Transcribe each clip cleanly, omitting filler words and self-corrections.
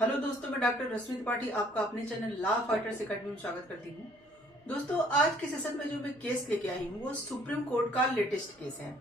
Hello दोस्तों, मैं doctor रश्मि त्रिपाठी आपका अपने चैनल लॉ फाइटर्स एकेडमी में स्वागत करती हूँ। दोस्तों, आज के सेशन में जो मैं केस लेके आई हूँ वो सुप्रीम कोर्ट का लेटेस्ट केस है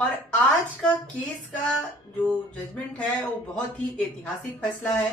और आज का केस का जो जजमेंट है वो बहुत ही ऐतिहासिक फैसला है।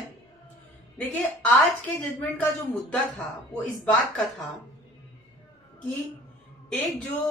देखिए, आज के जजमेंट का जो मुद्दा था वो इस बात का था कि एक जो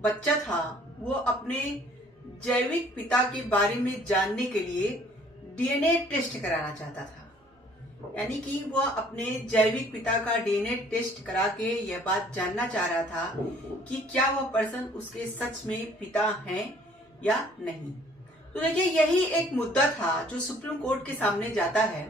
बच्चा था वो अपने जैविक पिता के बारे में जानने के लिए डीएनए टेस्ट कराना चाहता था। यानी कि वह अपने जैविक पिता का डीएनए टेस्ट करा के यह बात जानना चाह रहा था कि क्या वह पर्सन उसके सच में पिता हैं या नहीं। तो देखिए, यही एक मुद्दा था जो सुप्रीम कोर्ट के सामने जाता है।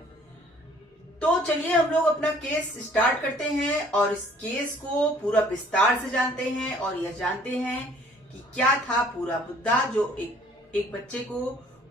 तो चलिए हम लोग अपना केस स्टार्ट करते हैं और इस केस को पूरा विस्तार से जानते हैं और यह जानते हैं कि क्या था पूरा मुद्दा जो एक बच्चे को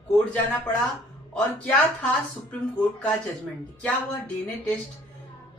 कोर्ट जाना पड़ा और क्या था सुप्रीम कोर्ट का जजमेंट, क्या वह डीएनए टेस्ट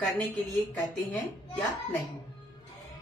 करने के लिए कहते हैं या नहीं।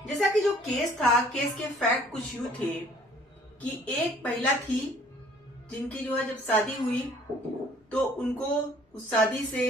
जैसा कि जो केस था, केस के फैक्ट कुछ यूं थे कि एक महिला थी जिनकी जो है जब शादी हुई तो उनको उस शादी से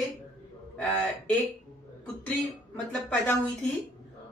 एक पुत्री मतलब पैदा हुई थी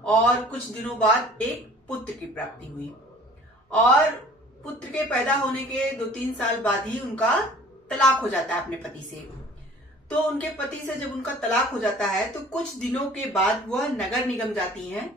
और कुछ दिनों बाद एक पुत्र की प्राप्ति हुई और पुत्र के पैदा होने के 2-3 साल बाद ही उनका तलाक हो जाता है अपने पति से। तो उनके पति से जब उनका तलाक हो जाता है तो कुछ दिनों के बाद वह नगर निगम जाती हैं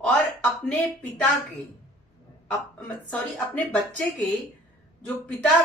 और अपने पिता के अपने बच्चे के जो पिता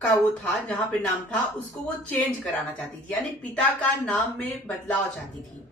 का वो था, जहां पे नाम था, उसको वो चेंज कराना चाहती थी, यानी पिता का नाम में बदलाव चाहती थी।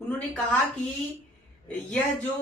उन्होंने कहा कि यह जो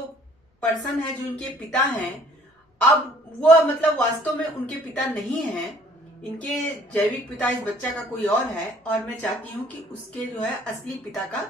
पर्सन है जो इनके पिता हैं, अब वह मतलब वास्तव में उनके पिता नहीं हैं, इनके जैविक पिता इस बच्चा का कोई और है और मैं चाहती हूं कि उसके जो है असली पिता का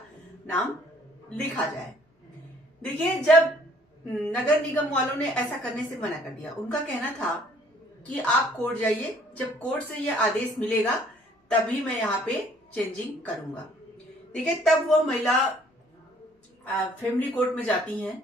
नाम लिखा जाए। देखिए, जब नगर निगम वालों ने ऐसा करने से मना कर दिया, उनका कहना था कि आप कोर्ट जाइए, जब कोर्ट से यह आदेश मिलेगा तभी मैं यहाँ पे चेंजिंग करूंगा। देखिए, तब वो महिला फैमिली कोर्ट में जाती हैं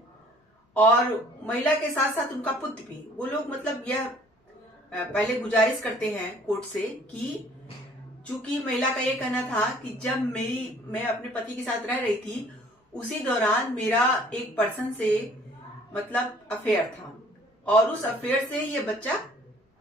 और महिला के साथ साथ उनका पुत्र भी। वो लोग मतलब यह पहले गुजारिश करते हैं कोर्ट से कि चूंकि महिला का ये कहना था कि जब मैं अपने पति के साथ रह रही थी उसी दौरान मेरा एक पर्सन से मतलब अफेयर था और उस अफेयर से ये बच्चा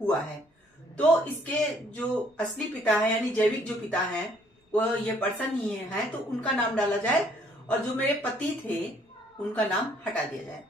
हुआ है, तो इसके जो असली पिता है यानी जैविक जो पिता है वो ये पर्सन ही है, तो उनका नाम डाला जाए और जो मेरे पति थे उनका नाम हटा दिया जाए।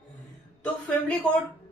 तो फैमिली कोर्ट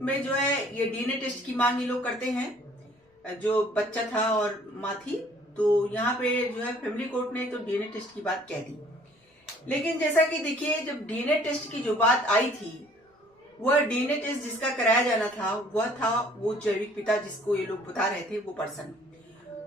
में जो है ये डीएनए टेस्ट की मांग ये लोग करते हैं। जो बच्चा था और माँ थी, तो यहाँ पे जो है फैमिली कोर्ट ने तो डीएनए टेस्ट की बात कह दी। लेकिन जैसा कि देखिए, जब डीएनए टेस्ट की जो बात आई थी, वह डीएनए टेस्ट जिसका कराया जाना था वह था वो जैविक पिता जिसको ये लोग बता रहे थे, वो पर्सन।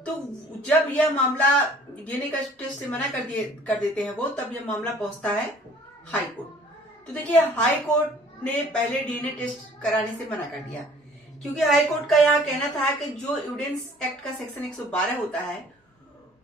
तो जब यह मामला डीएनए का टेस्ट से मना कर देते हैं वो, तब यह मामला पहुंचता है हाई कोर्ट। तो देखिए, हाई कोर्ट ने पहले डीएनए टेस्ट कराने से मना कर दिया क्योंकि हाई कोर्ट का यहाँ कहना था कि जो एविडेंस एक्ट का सेक्शन 112 होता है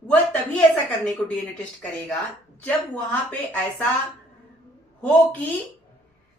वह तभी ऐसा करने को डीएनए टेस्ट करेगा जब वहां पे ऐसा हो कि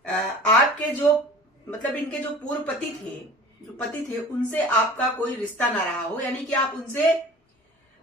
आपके जो मतलब इनके जो पूर्व पति थे उनसे आपका कोई रिश्ता ना रहा हो, यानी कि आप उनसे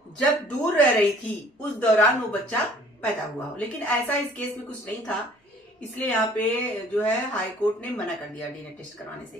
जब दूर रह रही थी उस दौरान वो बच्चा पैदा हुआ हो। लेकिन ऐसा इस केस में कुछ नहीं था, इसलिए यहाँ पे जो है हाई कोर्ट ने मना कर दिया डीएनए टेस्ट करवाने से।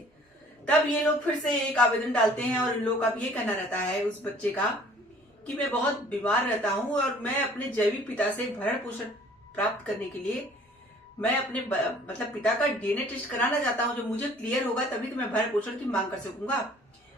तब ये लोग फिर से एक आवेदन डालते हैं और इन लोगों का ये कहना रहता है उस बच्चे का कि मैं बहुत बीमार रहता हूँ और मैं अपने जैविक पिता से भरण पोषण प्राप्त करने के लिए मैं अपने मतलब पिता का डीएनए टेस्ट कराना चाहता हूँ, जो मुझे क्लियर होगा तभी तो मैं भरण पोषण की मांग कर सकूंगा।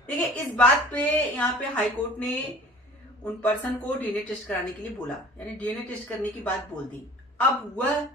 देखिए, इस बात पे यहाँ पे हाई कोर्ट ने उन पर्सन को डीएनए टेस्ट कराने के लिए बोला, यानी डीएनए टेस्ट करने की बात बोल दी। अब वह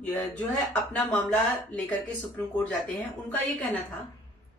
जो है अपना मामला लेकर के सुप्रीम कोर्ट जाते हैं। उनका ये कहना था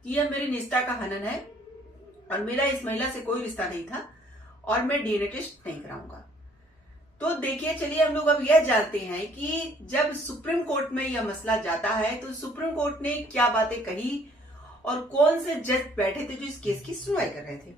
कि यह मेरी निष्ठा का हनन है और मेरा इस महिला से कोई रिश्ता नहीं था और मैं डीएनए टेस्ट नहीं कराऊंगा। तो देखिए, चलिए हम लोग अब यह जानते हैं कि जब सुप्रीम कोर्ट में यह मसला जाता है तो सुप्रीम कोर्ट ने क्या बातें कही और कौन से जज बैठे थे जो इस केस की सुनवाई कर रहे थे।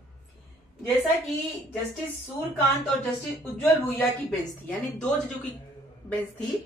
जैसा कि जस्टिस सूर्यकांत और जस्टिस उज्जवल भुइया की बेंच थी, यानी 2 जजों की बेंच थी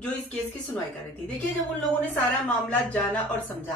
जो इस केस की सुनवाई कर रही थी। देखिए, जब उन लोगों ने सारा मामला जाना और समझा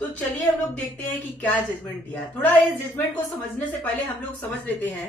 तो चलिए हम लोग देखते हैं कि क्या जजमेंट दिया। थोड़ा इस जजमेंट को समझने से पहले हम लोग समझ लेते हैं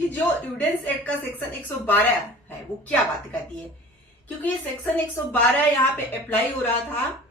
कि जो एविडेंस एक्ट का सेक्शन 112 है वो क्या बात कहती है, क्योंकि ये सेक्शन 112 यहाँ पे अप्लाई हो रहा था,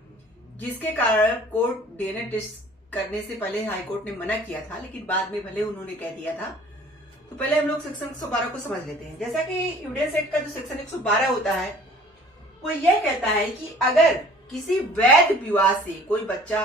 जिसके कारण कोर्ट डीएनए टेस्ट करने से पहले हाईकोर्ट ने मना किया था, लेकिन बाद में भले उन्होंने कह दिया था। तो पहले हम लोग सेक्शन 112 को समझ लेते हैं। जैसा कि एविडेंस एक्ट का जो सेक्शन 112 होता है वो यह कहता है कि अगर किसी वैध विवाह से कोई बच्चा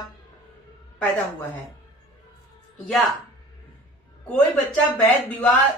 पैदा हुआ है या कोई बच्चा वैध विवाह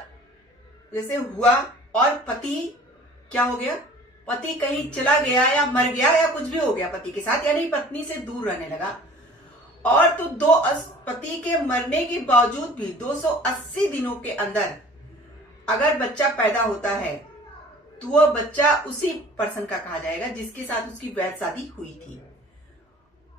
जैसे हुआ और पति क्या हो गया, पति कहीं चला गया या मर गया या कुछ भी हो गया पति के साथ, यानी पत्नी से दूर रहने लगा, और तो पति के मरने के बावजूद भी 280 दिनों के अंदर अगर बच्चा पैदा होता है तो वह बच्चा उसी पर्सन का कहा जाएगा जिसके साथ उसकी वैध शादी हुई थी।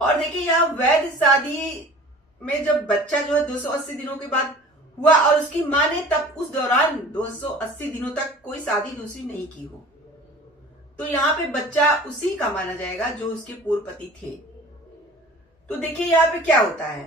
और देखिए यहाँ वैध शादी में जब बच्चा जो है 280 दिनों के बाद हुआ और उसकी मां ने तब उस दौरान 280 दिनों तक कोई शादी दूसरी नहीं की हो, तो यहाँ पे बच्चा उसी का माना जाएगा जो उसके पूर्व पति थे। तो देखिए यहाँ पे क्या होता है,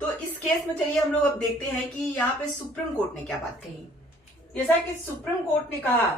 तो इस केस में चलिए हम लोग अब देखते हैं कि यहाँ पे सुप्रीम कोर्ट ने क्या बात कही। जैसा कि सुप्रीम कोर्ट ने कहा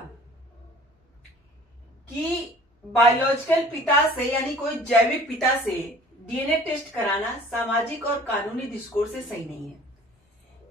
कि बायोलॉजिकल पिता से यानी कोई जैविक पिता से डीएनए टेस्ट कराना सामाजिक और कानूनी दृष्टिकोण से सही नहीं है।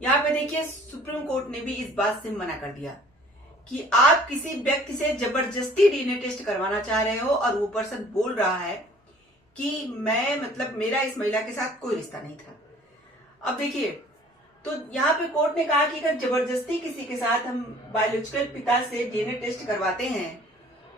यहाँ पे देखिए सुप्रीम कोर्ट ने भी इस बात से मना कर दिया कि आप किसी व्यक्ति से जबरदस्ती डीएनए टेस्ट करवाना चाह रहे हो और वो पर्सन बोल रहा है कि मैं मतलब मेरा इस महिला के साथ कोई रिश्ता नहीं था। अब देखिए तो यहाँ पे कोर्ट ने कहा कि अगर जबरदस्ती किसी के साथ हम बायोलॉजिकल पिता से डीएनए टेस्ट करवाते हैं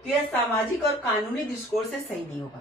तो यह सामाजिक और कानूनी दृष्टिकोण से सही नहीं होगा,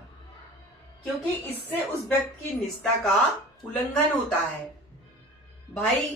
क्योंकि इससे उस व्यक्ति की निजता का उल्लंघन होता है। भाई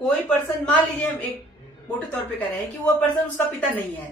कोई पर्सन, मान लीजिए हम एक मोटे तौर पे कह रहे हैं कि वह पर्सन उसका पिता नहीं है,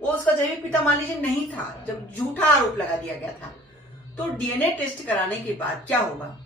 वो उसका जैविक पिता मान लीजिए नहीं था जब झूठा आरोप लगा दिया गया था, तो डीएनए टेस्ट कराने के बाद क्या होगा,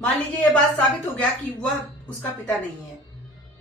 मान लीजिए ये बात साबित हो गया कि वह उसका पिता नहीं है,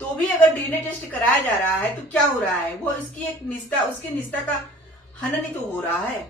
तो भी अगर डीएनए टेस्ट कराया जा रहा है तो क्या हो रहा है, वो इसकी एक निष्ठा, उसकी निष्ठा का हनन ही तो हो रहा है।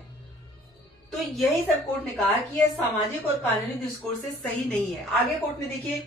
तो यही सब कोर्ट ने कहा कि यह सामाजिक और कानूनी दृष्टिकोण से सही नहीं है। आगे कोर्ट ने देखिए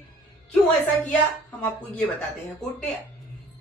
क्यों ऐसा किया, हम आपको ये बताते हैं। कोर्ट ने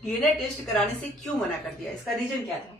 डीएनए टेस्ट कराने से क्यों मना कर दिया, इसका रीजन क्या था।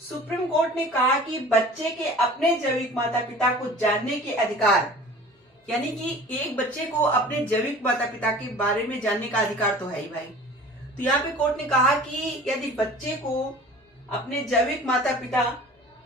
सुप्रीम कोर्ट ने कहा कि बच्चे के अपने जैविक माता पिता को जानने के अधिकार, यानी कि एक बच्चे को अपने जैविक माता पिता के बारे में जानने का अधिकार तो है ही भाई। तो यहाँ पे कोर्ट ने कहा कि यदि बच्चे को अपने जैविक माता पिता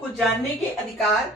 को जानने के अधिकार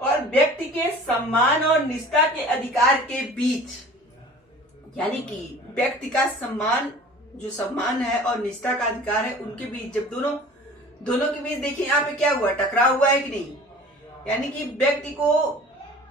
और व्यक्ति के सम्मान और निष्ठा के अधिकार के बीच, यानी कि व्यक्ति का सम्मान, जो सम्मान है और निष्ठा का अधिकार है, उनके बीच जब दोनों के बीच देखिए यहाँ पे क्या हुआ, टकराव हुआ है कि नहीं, यानी कि व्यक्ति को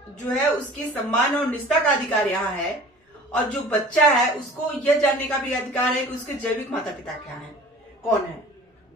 जो है उसकी सम्मान और निष्ठा का अधिकार यहाँ है और जो बच्चा है उसको यह जानने का भी अधिकार है कि उसके जैविक माता पिता क्या है, कौन है।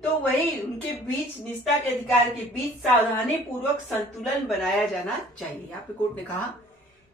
तो वही उनके बीच, निष्ठा के अधिकार के बीच सावधानी पूर्वक संतुलन बनाया जाना चाहिए। यहाँ पे कोर्ट ने कहा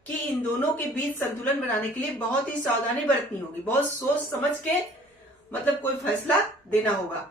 कि इन दोनों के बीच संतुलन बनाने के लिए बहुत ही सावधानी बरतनी होगी, बहुत सोच समझ के मतलब कोई फैसला देना होगा।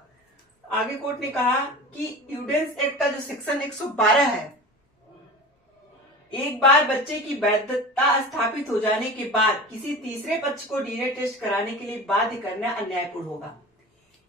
आगे कोर्ट ने कहा कि एविडेंस एक्ट का जो सेक्शन 112 है, एक बार बच्चे की वैधता स्थापित हो जाने के बाद किसी तीसरे पक्ष को डीएनए टेस्ट कराने के लिए बाध्य करना अन्यायपूर्ण होगा।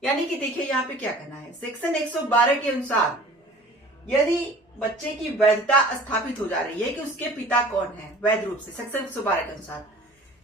यानी कि देखिए यहाँ पे क्या कहना है, सेक्शन 112 के अनुसार यदि बच्चे की वैधता स्थापित हो जा रही है कि उसके पिता कौन है वैध रूप से, सेक्शन 112 के अनुसार,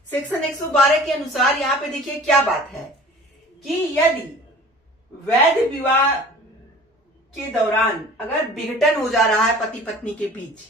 सेक्शन 112 के अनुसार यहाँ पे देखिए क्या बात है कि यदि वैध विवाह के दौरान अगर विघटन हो जा रहा है पति पत्नी के बीच,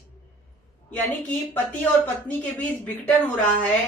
यानी कि पति और पत्नी के बीच विघटन हो रहा है,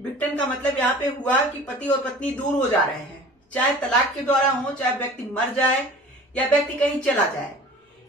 विघटन का मतलब यहाँ पे हुआ कि पति और पत्नी दूर हो जा रहे हैं, चाहे तलाक के द्वारा हो, चाहे व्यक्ति मर जाए या व्यक्ति कहीं चला जाए,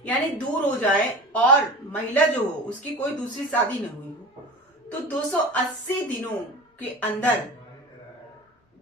यानी दूर हो जाए और महिला जो हो उसकी कोई दूसरी शादी न हुई हो, तो 280 दिनों के अंदर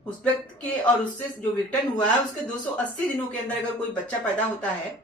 उस व्यक्ति के और उससे जो विघटन हुआ है उसके 280 दिनों के अंदर अगर कोई बच्चा पैदा होता है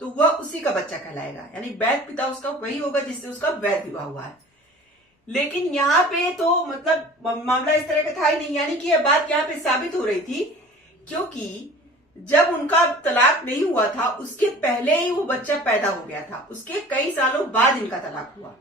तो वह उसी का बच्चा कहलाएगा, यानी वैध पिता उसका वही होगा जिससे उसका वैध विवाह हुआ है। लेकिन यहाँ पे तो मतलब मामला इस तरह का था ही नहीं, यानी कि यह बात यहाँ पे साबित हो रही थी क्योंकि जब उनका तलाक नहीं हुआ था उसके पहले ही वो बच्चा पैदा हो गया था, उसके कई सालों बाद इनका तलाक हुआ।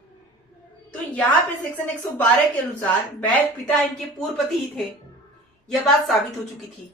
तो यहाँ पे सेक्शन 112 के अनुसार वैध पिता इनके पूर्व पति ही थे, यह बात साबित हो चुकी थी।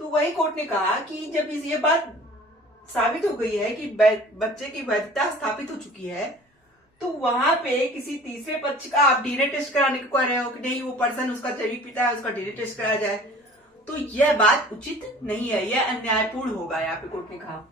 तो वही कोर्ट ने कहा कि जब ये बात साबित हो गई है कि बच्चे की वैधता स्थापित हो चुकी है, तो वहां पे किसी तीसरे पक्ष का आप डीएनए टेस्ट कराने को कह रहे हो कि नहीं वो पर्सन उसका जैविक पिता है, उसका डीएनए टेस्ट कराया जाए, तो यह बात उचित नहीं है, यह अन्यायपूर्ण होगा, यहाँ पे कोर्ट ने कहा।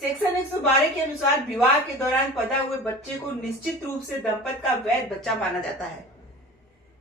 सेक्शन 112 के अनुसार विवाह के दौरान पैदा हुए बच्चे को निश्चित रूप से दंपत का वैध बच्चा माना जाता है,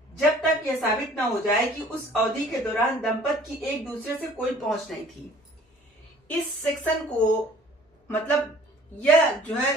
जब तक यह साबित न हो जाए कि उस अवधि के दौरान दंपत की एक दूसरे से कोई पहुंच नहीं थी। इस सेक्शन को मतलब यह जो है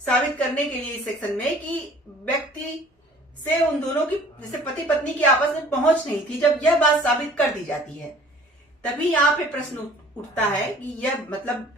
साबित करने के लिए इस सेक्शन में कि व्यक्ति से उन दोनों की जैसे पति पत्नी की आपस में पहुंच नहीं थी, जब यह बात साबित कर दी जाती है तभी यहाँ पे प्रश्न उठता है कि यह मतलब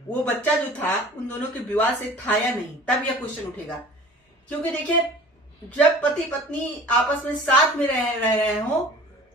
वो बच्चा जो था उन दोनों के विवाह से था या नहीं, तब यह क्वेश्चन उठेगा। क्योंकि देखिए जब पति पत्नी आपस में साथ में रह रहे हो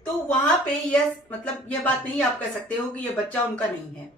तो वहां पे यह मतलब यह बात नहीं आप कह सकते हो कि यह बच्चा उनका नहीं है,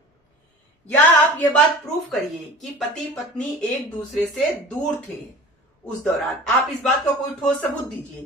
या आप यह बात प्रूफ करिए कि पति पत्नी एक दूसरे से दूर थे उस दौरान, आप इस बात का कोई ठोस सबूत दीजिए,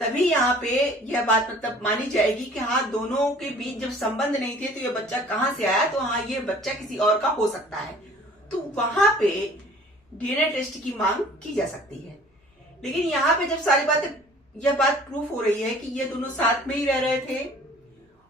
तभी यहाँ पे यह बात मतलब मानी जाएगी कि हाँ दोनों के बीच जब संबंध नहीं थे तो यह बच्चा कहाँ से आया, तो हाँ ये बच्चा किसी और का हो सकता है, तो वहां पे डीएनए टेस्ट की मांग की जा सकती है। लेकिन यहाँ पे जब सारी बातें यह बात प्रूफ हो रही है कि ये दोनों साथ में ही रह रहे थे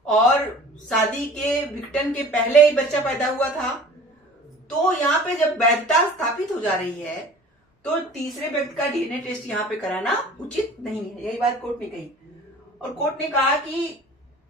और शादी के विघटन के पहले ही बच्चा पैदा हुआ था, तो यहाँ पे जब वैधता स्थापित हो जा रही है तो तीसरे व्यक्ति का डीएनए टेस्ट यहाँ पे कराना उचित नहीं है, यही बात कोर्ट ने कही। और कोर्ट ने कहा कि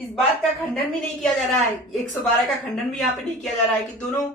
इस बात का खंडन भी नहीं किया जा रहा है, 112 का खंडन भी यहाँ पे नहीं किया जा रहा है कि दोनों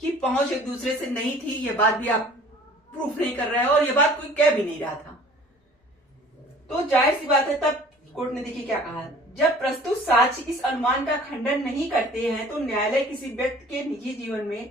की पहुंच एक दूसरे से नहीं थी, यह बात भी आप प्रूफ नहीं कर रहे हैं और यह बात कोई कह भी नहीं रहा था। तो जाहिर सी बात है, तब कोर्ट ने देखिए क्या कहा, जब प्रस्तुत साक्ष्य इस अनुमान का खंडन नहीं करते हैं तो न्यायालय किसी व्यक्ति के निजी जीवन में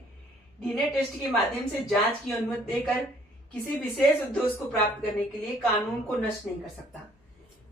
डीएनए टेस्ट के माध्यम से जांच की अनुमति देकर किसी विशेष उद्देश्य को प्राप्त करने के लिए कानून को नष्ट नहीं कर सकता।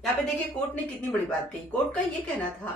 यहाँ पे देखिए कोर्ट ने कितनी बड़ी बात कही। कोर्ट का ये कहना था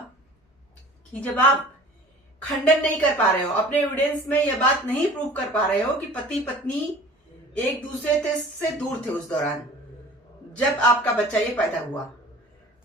कि जब आप खंडन नहीं कर पा रहे हो, अपने एविडेंस में यह बात नहीं प्रूव कर पा रहे हो कि पति पत्नी एक दूसरे से दूर थे उस दौरान जब आपका बच्चा ये पैदा हुआ,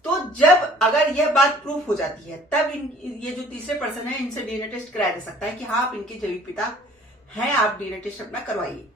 तो जब अगर यह बात प्रूफ हो जाती है तब ये जो तीसरे पर्सन है इनसे डीएनए टेस्ट कराया जा सकता है कि हाँ आप इनके जैविक पिता हैं, आप डीएनए टेस्ट अपना करवाइए।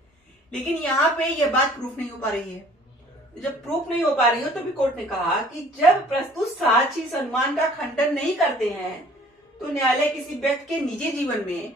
लेकिन यहाँ पे यह बात प्रूफ नहीं हो पा रही है। जब प्रूफ नहीं हो पा रही हो तभी कोर्ट ने कहा कि जब प्रस्तुत साक्ष्य इस अनुमान का खंडन नहीं करते हैं तो न्यायालय किसी व्यक्ति के निजी जीवन में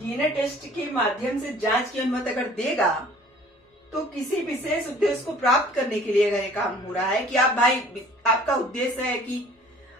डीएनए टेस्ट के माध्यम से जांच की अनुमति अगर देगा तो किसी विशेष उद्देश्य को प्राप्त करने के लिए अगर ये काम हो रहा है कि आप भाई आपका उद्देश्य है कि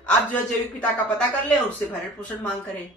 आप जो जैविक पिता का पता कर ले और उससे भरण पोषण मांग करें,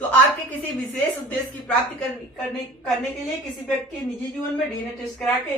तो आपके किसी विशेष उद्देश्य की प्राप्ति करने के लिए किसी व्यक्ति के निजी जीवन में डीएनए टेस्ट करा के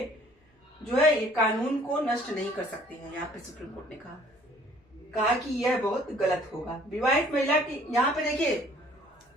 जो है ये कानून को नष्ट नहीं कर सकते हैं। यहाँ पे सुप्रीम कोर्ट ने कहा कि यह बहुत गलत होगा। विवाहित महिला की यहाँ पे देखिए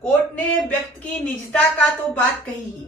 कोर्ट ने व्यक्ति की निजता का तो बात कही ही,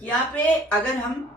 यहाँ पे अगर हम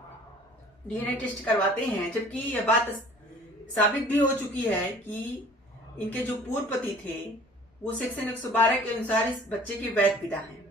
डीएनए टेस्ट करवाते हैं जबकि यह बात साबित भी हो चुकी है कि इनके जो पूर्व पति थे वो सेक्शन 112 के अनुसार इस बच्चे के वैध पिता हैं,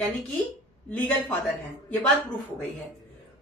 यानी कि लीगल फादर हैं, ये बात प्रूफ हो गई है।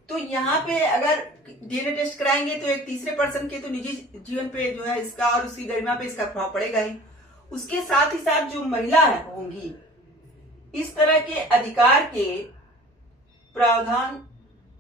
तो यहाँ पे अगर डीएनए टेस्ट कराएंगे तो एक तीसरे पर्सन के तो निजी जीवन पे जो है इसका और उसकी गरिमा पे इसका प्रभाव पड़ेगा ही, उसके साथ ही साथ जो महिला होंगी इस तरह के अधिकार के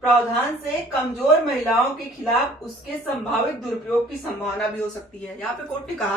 प्रावधान से कमजोर महिलाओं के खिलाफ उसके संभावित दुरुपयोग की संभावना भी हो सकती है। यहाँ पे कोर्ट ने कहा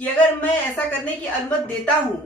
कि अगर मैं ऐसा करने की अनुमति देता हूं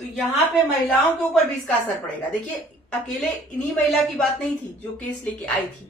तो यहाँ पे महिलाओं के ऊपर भी इसका असर पड़ेगा। देखिए अकेले इन्हीं महिला की बात नहीं थी जो केस लेके आई थी,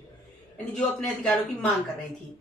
यानी जो अपने अधिकारों की मांग कर रही थी।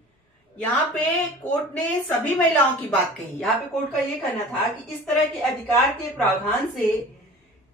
यहाँ पे कोर्ट ने सभी महिलाओं की बात कही। यहाँ पे कोर्ट का ये कहना था कि इस तरह के अधिकार के प्रावधान से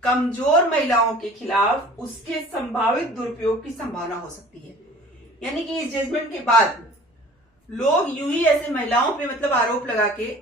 कमजोर महिलाओं के खिलाफ उसके संभावित दुरुपयोग की संभावना हो सकती है। यानी कि इस जजमेंट के बाद लोग यूं ही ऐसे महिलाओं पे मतलब आरोप लगा के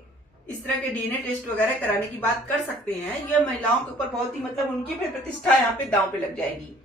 इस तरह के डीएनए टेस्ट वगैरह कराने की बात कर सकते हैं। यह महिलाओं के ऊपर बहुत ही मतलब उनकी भी प्रतिष्ठा यहाँ पे दांव पे लग जाएगी,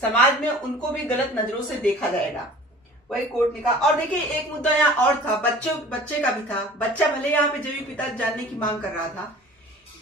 समाज में उनको भी गलत नजरों से देखा जाएगा, वही कोर्ट ने कहा। और देखिए एक मुद्दा यहाँ और था, बच्चे का भी था। बच्चा भले यहाँ पे जैविक पिता जानने की मांग कर रहा था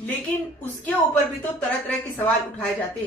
लेकिन उसके ऊपर भी तो तरह तरह के सवाल उठाए जाते।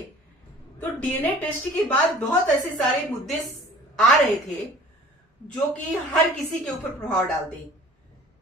तो डीएनए टेस्ट के बाद बहुत ऐसे सारे मुद्दे आ रहे थे जो कि हर किसी के ऊपर प्रभाव डालते।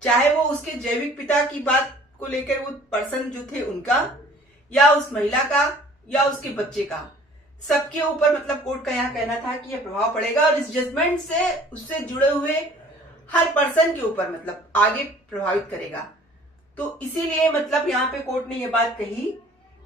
चाहे वो उसके जैविक पिता की बात को लेकर वो पर्सन जो थे उनका, या उस महिला का, या उसके बच्चे का, सबके ऊपर मतलब कोर्ट का यह कहना था कि यह प्रभाव पड़ेगा और इस जजमेंट से उससे जुड़े हुए हर पर्सन के ऊपर मतलब आगे प्रभावित करेगा। तो इसीलिए मतलब यहाँ पे कोर्ट ने यह बात कही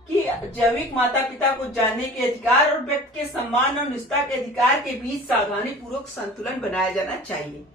कि जैविक माता पिता को जानने के अधिकार और व्यक्ति के सम्मान और निष्ठा के अधिकार के बीच सावधानी पूर्वक संतुलन बनाया जाना चाहिए।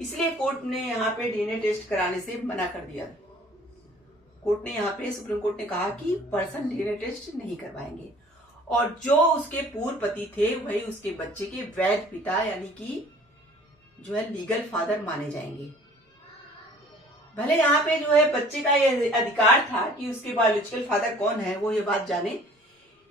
इसलिए कोर्ट ने यहाँ पे डीएनए टेस्ट कराने से मना कर दिया। कोर्ट ने यहाँ पे सुप्रीम कोर्ट ने कहा कि पर्सन डीएनए टेस्ट नहीं करवाएंगे और जो उसके पूर्व पति थे वही उसके बच्चे के वैध पिता यानी कि जो है लीगल फादर माने जाएंगे। भले यहाँ पे जो है बच्चे का ये अधिकार था कि उसके बायोलॉजिकल फादर कौन है वो ये बात जाने,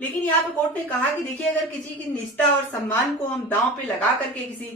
लेकिन यहाँ पे कोर्ट ने कहा कि देखिए अगर किसी की निष्ठा और सम्मान को हम दांव पे लगा करके किसी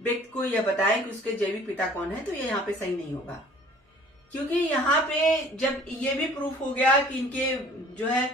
व्यक्ति को यह बताएं कि उसके जैविक पिता कौन है तो ये यहाँ पे सही नहीं होगा। क्योंकि यहाँ पे जब ये भी प्रूफ हो गया कि इनके जो है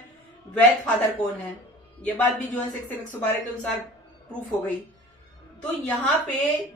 वैध फादर कौन है, ये बात भी जो है सेक्शन 112 के अनुसार प्रूफ हो गई, तो यहाँ पे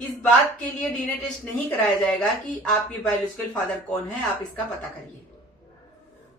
इस बात के लिए डीएनए टेस्ट नहीं कराया जाएगा कि आपके बायोलॉजिकल फादर कौन है, आप इसका पता करिए।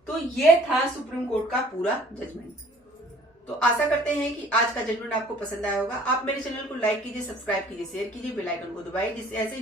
तो ये था सुप्रीम कोर्ट का पूरा जजमेंट। तो आशा करते हैं कि आज का जजमेंट आपको पसंद आया होगा। आप मेरे चैनल को लाइक कीजिए, सब्सक्राइब कीजिए, शेयर कीजिए, बेल आइकन को दबाइए जिससे ऐसे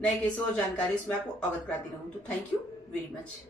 नए केसों और जानकारी उसमें आपको अवगत कराती रहूं। तो थैंक यू वेरी मच।